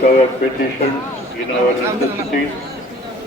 not our petitions in our necessities,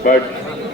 but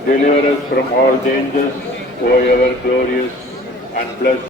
deliver us from all dangers, O ever glorious and blessed.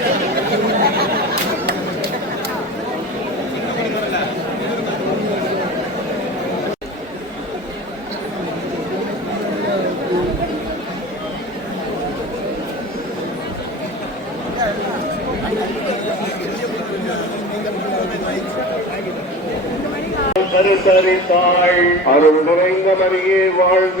அருள் நிறைந்த மரியே வாழ்க,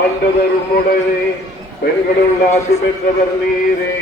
ஆண்டவர் உம்முடனே, பெண்களுள் ஆசி பெற்றவர் நீரே,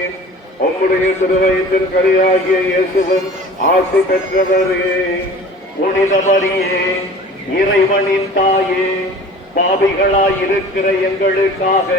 உம்முடைய திருவயிற்றின் கனியாகிய இயேசுவும் ஆசி பெற்றவரே. புனித மரியே, இறைவனின் தாயே, பாவிகளாயிருக்கிற எங்களுக்காக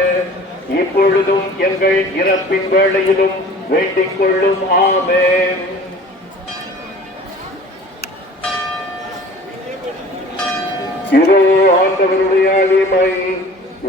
இப்பொழுதும் எங்கள் இறப்பின் வேளையிலும் வேண்டிக் கொள்ளும். ஆமென். இதோ ஆண்டவருடைய அடிமை,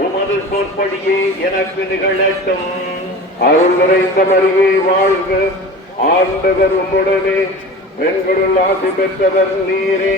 உமது சொற்படியே எனக்கு நிகழட்டும். அருள் நிறைந்த மரியே வாழ்க, ஆண்டவர் உம்முடனே, பெண்களுள் ஆசி பெற்றவர் நீரே,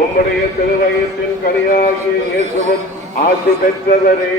உம்முடைய திருவயிற்றின் கனியாகிய இயேசுவும் ஆசி பெற்றவரே.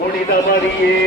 புனித மரியே,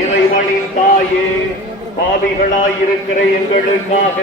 இறைவனின் தாயே, பாவிகளாயிருக்கிற எங்களுக்காக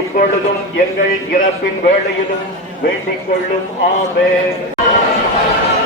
இப்பொழுதும் எங்கள் இறப்பின் வேளையிலும் வேண்டிக் கொள்ளும். ஆமென்.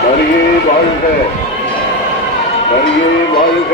மரியே வாழ்க, மரியே வாழ்க,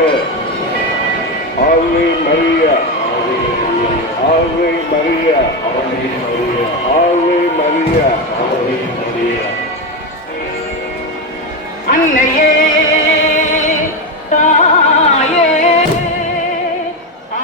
ஆவே மரியா, ஆவே மரியா, ஆவே மரியா, அன்னையே தாயே,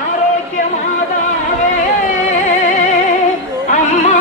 ஆரோக்கிய மாதாவே, அம்மா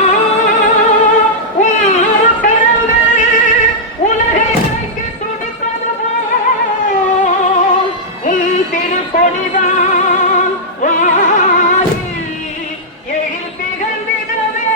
உலகை கைக்கு துடிப்பது போல் உன் திருக்கொடிதான் வானில் எழில் திகழ்ந்திடவே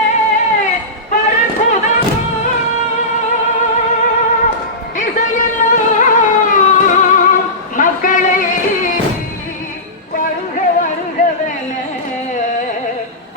பரப்புதம் இசையெல்லாம் மக்களை வருக வருகவென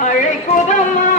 அழைக்குதம்மா.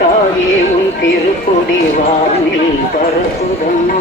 தாயே உன் திருக்கொடி வானில் பரப்புதம்மா.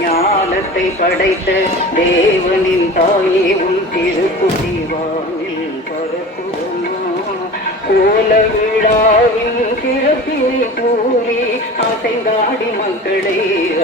ஞானத்தை படைத்த தேவனின் தாயே உன் திருக்கொடி வானில் பரப்புதம்மா. கோல விழாவின் சிறப்பினை கூறி அசைந்தாடி மக்களை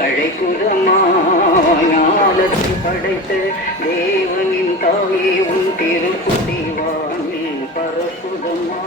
அழைக்குதம்மா. ஞானத்தை படைத்த தேவனின் தாயே உன் திருக்கொடி வானில் பரப்புதம்மா.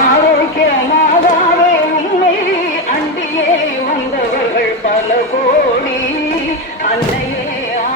ஆரோக்கியமாகவே உண்மை அண்டியே வந்தவர்கள் பல கோடி. அன்னையே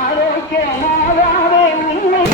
ஆரோக்கியமாகவே உண்மை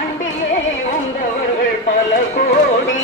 அண்டியே வந்தவர்கள் பல கோடி.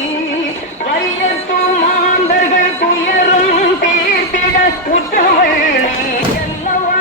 வையத்தும் மாந்தர்கள் துயரும் தீர்த்திட உற்றவள் நீ அல்லவா.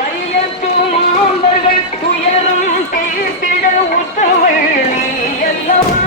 வையத்தும் மாந்தர்கள் துயரும் தீர்த்திட உற்றவள் நீ அல்லவா.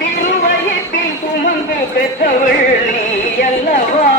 திருவயத்தில் சுமந்து பெற்றவள் நீ அல்லவா.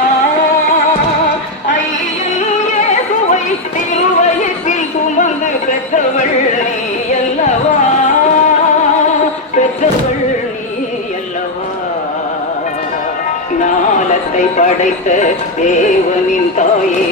ஐயேசுவை திருவயத்தில் சுமந்து பெற்றவள் நீ அல்லவா. பெற்றவள் நீ அல்லவா. ஞானத்தை படைத்த தேவனின் தாயே